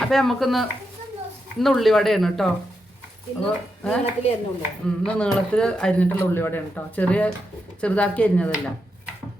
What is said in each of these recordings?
അപ്പം നമുക്കിന്ന് ഉള്ളിവടയാണ് കേട്ടോ. ഇന്ന് നീളത്തിൽ അരിഞ്ഞിട്ടുള്ള ഉള്ളിവടയാണ് കേട്ടോ. ചെറുതാക്കി അരിഞ്ഞതല്ല.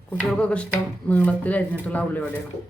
കുട്ടികൾക്കൊക്കെ ഇഷ്ടം നീളത്തിൽ അരിഞ്ഞിട്ടുള്ള ഉള്ളിവടയാണ്.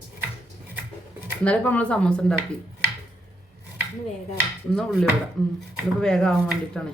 ഇന്നലെ ഇപ്പം നമ്മൾ സമൂസ ഉണ്ടാക്കി. ഇന്ന് ഉള്ളിവട. ഇതിപ്പോൾ വേഗം ആവാൻ വേണ്ടിയിട്ടാണ്.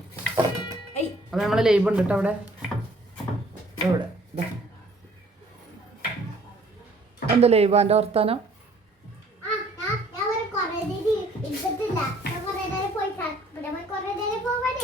അപ്പം നമ്മളെ ലൈവ് ഉണ്ട് കേട്ടോ അവിടെ. ഇവിടെ എന്താ ലൈവാൻ്റെ വർത്താനം?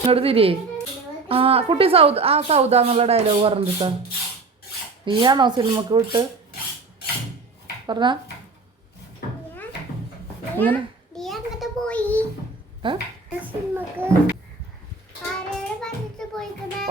ഇങ്ങോട്ട് തിരി. കുട്ടി സൗദ എന്നുള്ള ഡയലോഗ് പറഞ്ഞിട്ടാ. നീയാണോ സിനിമക്ക് വിട്ട് പറഞ്ഞ? എങ്ങനെ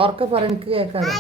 ഉറക്കെ പറ, എനിക്ക് കേൾക്കാതെ.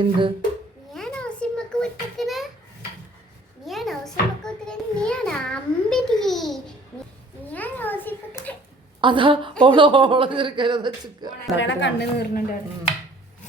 എന്ത് അതാ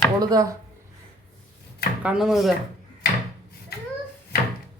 ഓളതാ കണ്ണ് നീറ.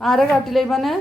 ആരെ കാട്ടില്ലേ ഇവനെ?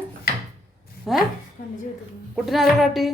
കുട്ടിനാരെ കാട്ടി?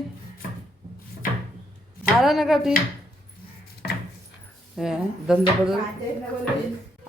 ആരാനെ കാട്ടി? ഇതെന്തപ്പത്?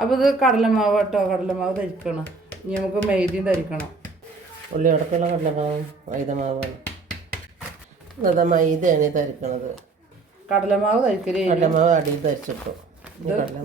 അപ്പൊ ഇത് കടലമാവ് കേട്ടോ. കടലമാവ് ധരിക്കണം. ഇനി നമുക്ക് മെയ്തിയും ധരിക്കണം. ഉള്ളി അടക്കമുള്ള കടലമാവും മൈദമാവാണ്. അതാ മൈദയാണ് ധരിക്കണത്. കടലമാവ് ധരിക്കല്. കടലമാവ് അടിയിൽ ധരിച്ചിട്ടു.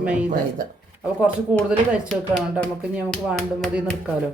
മൈദ. അപ്പൊ കുറച്ച് കൂടുതൽ ധരിച്ചു വെക്കണം കേട്ടോ. നമുക്ക് വേണ്ട മതി നിൽക്കാമല്ലോ.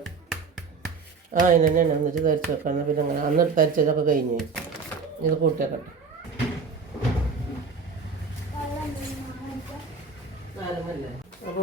അതിന് തന്നെയാണ് എന്നിട്ട് ധരിച്ചു വെക്കണം. പിന്നെ അങ്ങനെ അന്ന് ധരിച്ചതൊക്കെ കഴിഞ്ഞ് ഇത് കൂട്ടിയേക്കട്ടെ.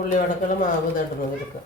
ഉള്ളി അടക്കമുള്ള മാവ് തട്ടണം എടുക്കുക.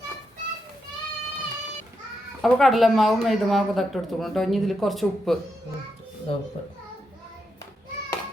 അപ്പോൾ കടലമാവും മൈദമാവൊക്കെ തട്ടെടുത്തോളൂ കേട്ടോ. ഇനി ഇതിൽ കുറച്ച് ഉപ്പ്.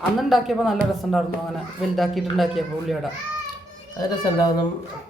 അന്ന് ഉണ്ടാക്കിയപ്പോൾ നല്ല രസം ഉണ്ടായിരുന്നു. അങ്ങനെ വലുതാക്കിയിട്ടുണ്ടാക്കിയപ്പോൾ ഉള്ളിവട അത് രസം ഉണ്ടാവുന്ന.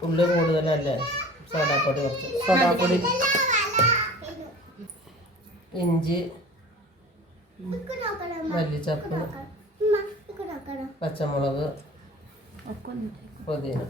ഉള്ളി കൂടുതലല്ലേ. സോഡാപ്പൊടി കുറച്ച്. സോഡാപ്പൊടി, ഇഞ്ചി, മല്ലിച്ചപ്പ്, പച്ചമുളക്, പുതിന,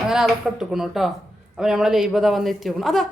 അങ്ങനെ അതൊക്കെ ഇട്ടുക്കണം കേട്ടോ. അപ്പം നമ്മളെ ലൈബത വന്ന് എത്തിക്കണം. അതാ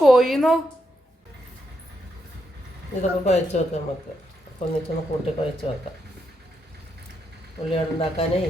പോയിന്നോ. ഇതൊക്കെ കുഴച്ച് വെക്കാം. നമുക്ക് ഒന്നിച്ചൊന്ന് കൂട്ടി കുഴച്ച് വെക്കാം. ഉള്ളിയോടെ ഉണ്ടാക്കാനേ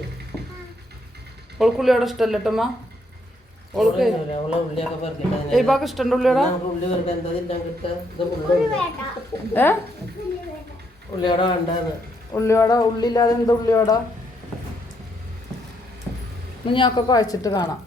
ഓൾക്കുള്ളിയോടെ ഇഷ്ടമല്ല കേട്ടമ്മ. ഓൾക്ക് ഉള്ളിയൊക്കെ പറഞ്ഞിട്ട് ലൈബാക്ക് ഇഷ്ടമുണ്ട് ഉള്ളിയോടെ. ഉള്ളി വെറുതെ എന്താ തിന്നാൻ കിട്ടുക? ഉള്ളിയോടെ വേണ്ടാന്ന്. ഉള്ളിവട ഉള്ളില്ലാതെ എന്താ ഉള്ളിവട? ഇനി ഞങ്ങൾക്ക് കുഴച്ചിട്ട് കാണാം.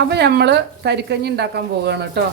അപ്പം നമ്മൾ തരിക്കഞ്ഞി ഉണ്ടാക്കാൻ പോവുകയാണ് കേട്ടോ.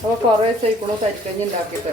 അപ്പോൾ കുറേ ചെയ്യണു തരിക്കഞ്ഞി ഉണ്ടാക്കിയിട്ട്.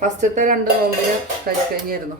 ഫസ്റ്റത്തെ 2 നോമ്പിന് തരിക്കഞ്ഞി ആയിരുന്നു.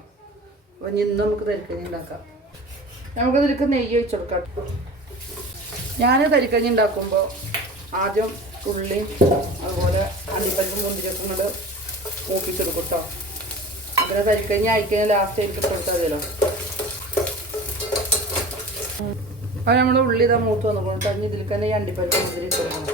അപ്പോൾ ഇന്ന് നമുക്ക് തരിക്കഞ്ഞി ഉണ്ടാക്കാം. നമുക്കതിലേക്ക് നെയ്യ് ഒഴിച്ച് കൊടുക്കാം. ഞാൻ തരിക്കഞ്ഞി ഉണ്ടാക്കുമ്പോൾ ആദ്യം ഉള്ളി അതുപോലെ അണ്ടിപ്പരിപ്പും മുന്തിരിയൊക്കെ ഇങ്ങോട്ട് മൂപ്പിച്ചെടുക്കും കേട്ടോ. അങ്ങനെ തരിക്കഞ്ഞി അയക്കഴിഞ്ഞാൽ ലാസ്റ്റ് ആയിട്ട് കൊടുത്താൽ മതിയല്ലോ. അപ്പോൾ നമ്മൾ ഉള്ളി ഇതാ മൂത്ത് വന്നു കഴിഞ്ഞ് ഇതിൽ തന്നെ ഈ അണ്ടിപ്പരിപ്പ് മുന്തിരി ഇട്ട് കൊടുക്കണം.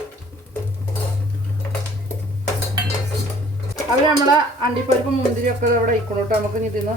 അപ്പോൾ നമ്മളെ അണ്ടിപ്പരിപ്പും മുന്തിരിയൊക്കെ ഇവിടെ ഇക്കണം കേട്ടോ. നമുക്ക് ഇതിന്ന്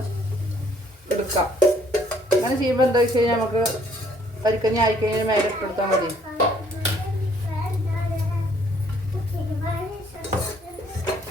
എടുക്കാം. അങ്ങനെ ചെയ്യുമ്പോൾ എന്താ വെച്ച് കഴിഞ്ഞാൽ നമുക്ക് തരിക്കഞ്ഞി അയക്കഴിഞ്ഞാൽ മേലെ ഇട്ട് കൊടുത്താൽ മതി.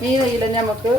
ഈ നെയ്യിൽ തന്നെ നമുക്ക്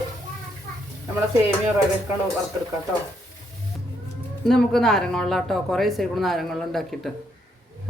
നമ്മളെ സേമിയ റവയ്ക്കാണ് വറുത്തെടുക്കാം കേട്ടോ. ഇന്ന് നമുക്ക് നാരങ്ങ വെള്ളം കേട്ടോ. കുറേ ദിവസമായി നാരങ്ങ വെള്ളം ഉണ്ടാക്കിയിട്ട്.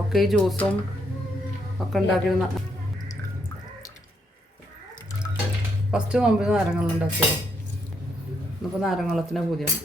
ഒക്കെ ഈ ജ്യൂസും ഒക്കെ ഉണ്ടാക്കിയിരുന്ന ഫസ്റ്റ് നോമ്പിന് നാരങ്ങ വെള്ളം ഉണ്ടാക്കിയത്. ഇന്നിപ്പോൾ നാരങ്ങ വെള്ളത്തിൻ്റെ പൂതിയാണ്.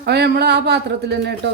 അപ്പോൾ നമ്മൾ ആ പാത്രത്തിൽ തന്നെ കേട്ടോ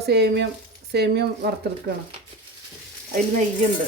സേമിയം വറുത്തെടുക്കണം. അതിൽ നെയ്യുണ്ട്.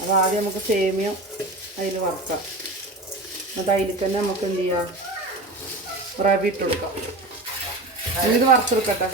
അപ്പോൾ ആദ്യം നമുക്ക് സേമിയം അതിൽ വറുക്കാം. എന്നിട്ട് അതിൽ തന്നെ നമുക്ക് എന്ത് ചെയ്യാം, റവ ഇട്ട് കൊടുക്കാം. ഇത് വറുത്തെടുക്കട്ടെ.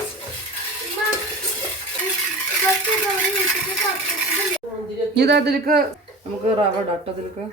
ഇത് അതിലേക്ക് നമുക്ക് റവ ഇടാം കേട്ടോ. അതിലേക്ക്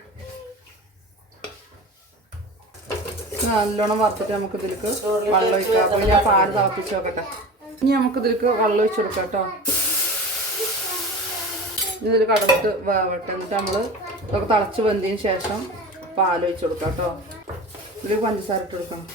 നല്ലോണം വറുത്തിട്ട് നമുക്ക് ഇതിലേക്ക് വെള്ളം ഒഴിക്കാം. അപ്പോൾ ഞാൻ പാല് തിളപ്പിച്ച് നോക്കട്ടെ. ഇനി നമുക്ക് ഇതിലേക്ക് വെള്ളം ഒഴിച്ച് കൊടുക്കാം കേട്ടോ. ഇതിൽ കടന്നിട്ട് വേവട്ടെ. എന്നിട്ട് നമ്മൾ ഇതൊക്കെ തിളച്ച് വെന്തതിന് ശേഷം പാലൊഴിച്ച് കൊടുക്കാം കേട്ടോ. ഇതിലേക്ക് പഞ്ചസാര ഇട്ട് കൊടുക്കണം.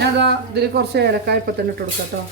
ഞാൻ അതാ ഇതിൽ കുറച്ച് ഏലക്കായ ഇപ്പം തന്നെ ഇട്ട് കൊടുക്കാം കേട്ടോ.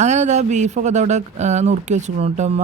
അങ്ങനെ ഇതാ ബീഫൊക്കെ അതവിടെ നുറുക്കി വെച്ചിക്കണം കേട്ടോ അമ്മ.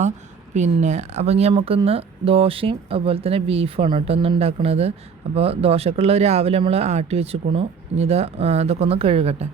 പിന്നെ അപ്പം ഇനി നമുക്കിന്ന് ദോശയും അതുപോലെ തന്നെ ബീഫാണ് കേട്ടോ ഒന്ന് ഉണ്ടാക്കണത്. അപ്പോൾ ദോശക്കുള്ള രാവിലെ നമ്മൾ ആട്ടി വെച്ചിക്കണു. ഇനി ഇതൊക്കെ ഒന്ന് കഴുകട്ടെ.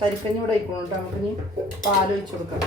തരിക്കഞ്ഞി ഇവിടെ ആയിക്കണു കേട്ടോ. നമുക്കിനി പാൽ ഒഴിച്ച് കൊടുക്കാം.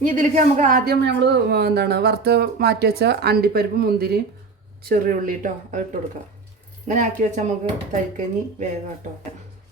ഇനി ഇതിലേക്ക് നമുക്ക് ആദ്യം നമ്മൾ വറുത്ത് മാറ്റി വെച്ച അണ്ടിപ്പരിപ്പ് മുന്തിരി ചെറിയ ഉള്ളി കേട്ടോ അത് ഇട്ട് കൊടുക്കാം. അങ്ങനെ ആക്കി വെച്ചാൽ നമുക്ക് തരിക്കഞ്ഞി വേഗം കേട്ടോ.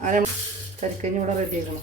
അങ്ങനെ തരിക്കഞ്ഞി ഇവിടെ റെഡി ആക്കണം.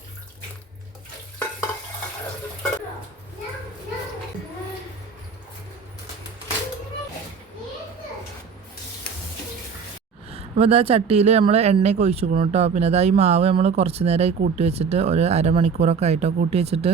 അപ്പോൾ ഇതാ ചട്ടിയിൽ നമ്മൾ എണ്ണയൊക്കെ ഒഴിച്ചിക്കണം കേട്ടോ. പിന്നെ അതാ ഈ മാവ് നമ്മൾ കുറച്ച് നേരമായി കൂട്ടി വെച്ചിട്ട് ഒരു അരമണിക്കൂറൊക്കെ ആയിട്ടോ കൂട്ടി വെച്ചിട്ട്.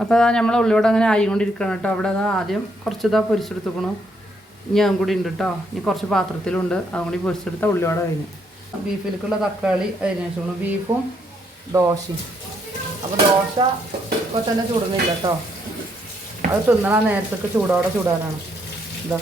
അപ്പോൾ അതാ നമ്മൾ ഉള്ളിയോടെ അങ്ങനെ ആയിക്കൊണ്ടിരിക്കണം കേട്ടോ. അവിടെ അതാ ആദ്യം കുറച്ച് പൊരിച്ചെടുത്തുക്കണു. ഞാൻ കൂടി ഉണ്ട് കേട്ടോ. ഇനി കുറച്ച് പാത്രത്തിലുണ്ട്. അതും കൂടി പൊരിച്ചെടുത്ത ഉള്ളിയോടെ കഴിഞ്ഞു. ബീഫിലേക്കുള്ള തക്കാളി അതിന് വെച്ചു. ബീഫും ദോശയും. അപ്പോൾ ദോശ ഇപ്പോൾ തന്നെ ചുടുന്നില്ല കേട്ടോ. അത് തിന്നണ നേരത്തൊക്കെ ചൂടോടെ ചൂടാനാണ്. ഇതാ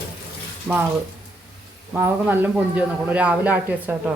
മാവൊക്കെ നല്ല പൊന്തി വന്നിക്കണം. രാവിലെ ആട്ടി വെച്ചാൽ കേട്ടോ.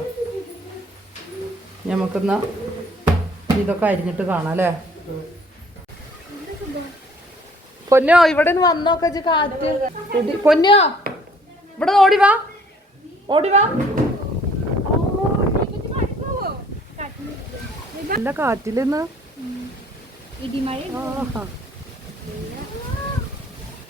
നമുക്കിന്ന് ഇതൊക്കെ അരിഞ്ഞിട്ട് കാണാം അല്ലേ. പൊന്നോ ഇവിടെ നിന്ന് വന്നോക്കെ കാറ്റ്. പൊന്നോ ഇവിടെ ഓടിവാ നല്ല കാറ്റിലിന്ന്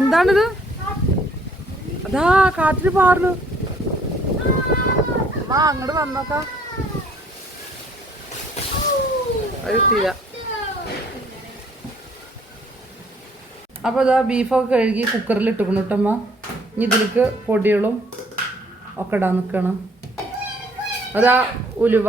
എന്താണിത്? അതാ കാറ്റിൽ പാറുന്നു. അങ്ങോട്ട് വന്നോക്ക. അത് കിട്ടിയില്ല. അപ്പോൾ അതാ ബീഫൊക്കെ കഴുകി കുക്കറിൽ ഇട്ടുക്കണം കേട്ടമ്മ. ഇനി ഇതിലേക്ക് പൊടികളും ഒക്കെ ഇടാൻ നിൽക്കണം. അതാ ഉലുവ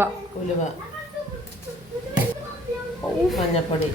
മഞ്ഞപ്പൊടി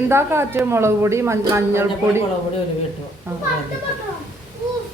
എന്താ കാറ്റ് മുളക് പൊടി മഞ്ഞൾപ്പൊടി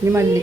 ഇനി മല്ലി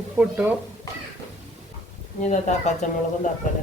ഉപ്പിട്ടു. ഇനി പച്ചമുളകും തക്കാളി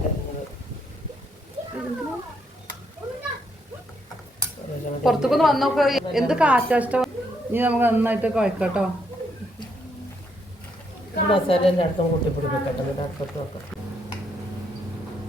പുറത്തേക്കൊന്ന് വന്നോക്ക. എന്ത് കാറ്റാഷ്ടം. ഇനി നമുക്ക് നന്നായിട്ട് കുഴക്കട്ടോ. മസാല എല്ലായിടത്തും കൂട്ടിപ്പിടിക്കട്ടെ.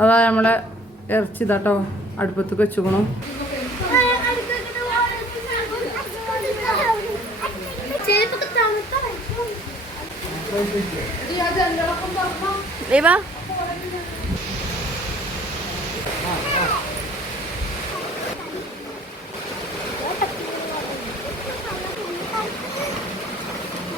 അതാ നമ്മളെ ഇറച്ചി ഇതാട്ടോ അടുപ്പത്തേക്ക് വെച്ചുക്കണം.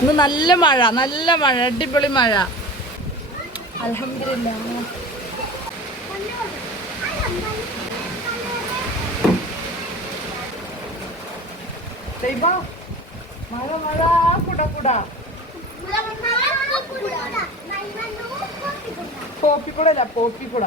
ഇന്ന് നല്ല മഴ അടിപൊളി മഴ. അൽഹംദുലില്ലാഹ്. മഴ പോപ്പിക്കൂട.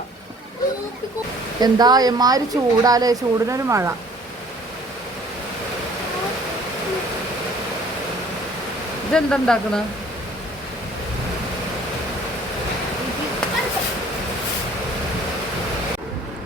എന്താ എമാര് ചൂടാലേ. ചൂടിനൊരു മഴ. ഇതെന്താ ഉണ്ടാക്കണ?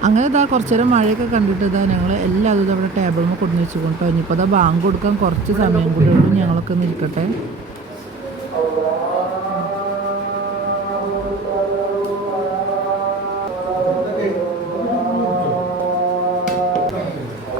അങ്ങനെ ഇതാ കുറച്ചു നേരം മഴയൊക്കെ കണ്ടിട്ട് ഇതാ ഞങ്ങൾ എല്ലാതും ഇതവിടെ ടേബിളിൽ കൊണ്ടു വെച്ചു കൊണ്ടോ. ഇനിയിപ്പോൾ ഇതാ ബാങ്ക് കൊടുക്കാൻ കുറച്ച് സമയം കൂടി ഉള്ളൂ. ഞങ്ങളൊക്കെ ഒന്ന് ഇരിക്കട്ടെ.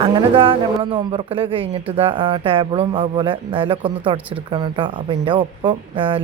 അങ്ങനെ ഇതാ നമ്മൾ നോമ്പുറക്കൽ കഴിഞ്ഞിട്ട് ഇതാ ടേബിളും അതുപോലെ നിലമൊക്കെ ഒന്ന് തുടച്ചെടുക്കുകയാണ് കേട്ടോ. അപ്പോൾ എൻ്റെ ഒപ്പം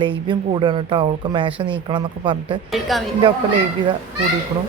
ലൈബ്യം കൂടുകയാണ് കേട്ടോ. അവൾക്ക് മേശ നീക്കണം എന്നൊക്കെ പറഞ്ഞിട്ട് എൻ്റെ ഒപ്പം ലൈബ്യ കൂടിയിരിക്കണം.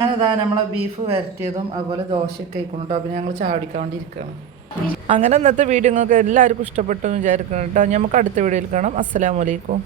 ഞാനിതാ നമ്മളെ ബീഫ് വരട്ടിയതും അതുപോലെ ദോശയൊക്കെ കഴിക്കണം കേട്ടോ. അപ്പോൾ ഞങ്ങൾ ചാടിക്കാൻ വേണ്ടി ഇരിക്കുകയാണ്. അങ്ങനെ ഇന്നത്തെ വീഡിയോ നിങ്ങൾക്ക് എല്ലാവർക്കും ഇഷ്ടപ്പെട്ടു എന്ന് വിചാരിക്കണം കേട്ടോ. നമുക്ക് അടുത്ത വീഡിയോയിൽ കാണാം. അസ്സലാമു അലൈക്കും.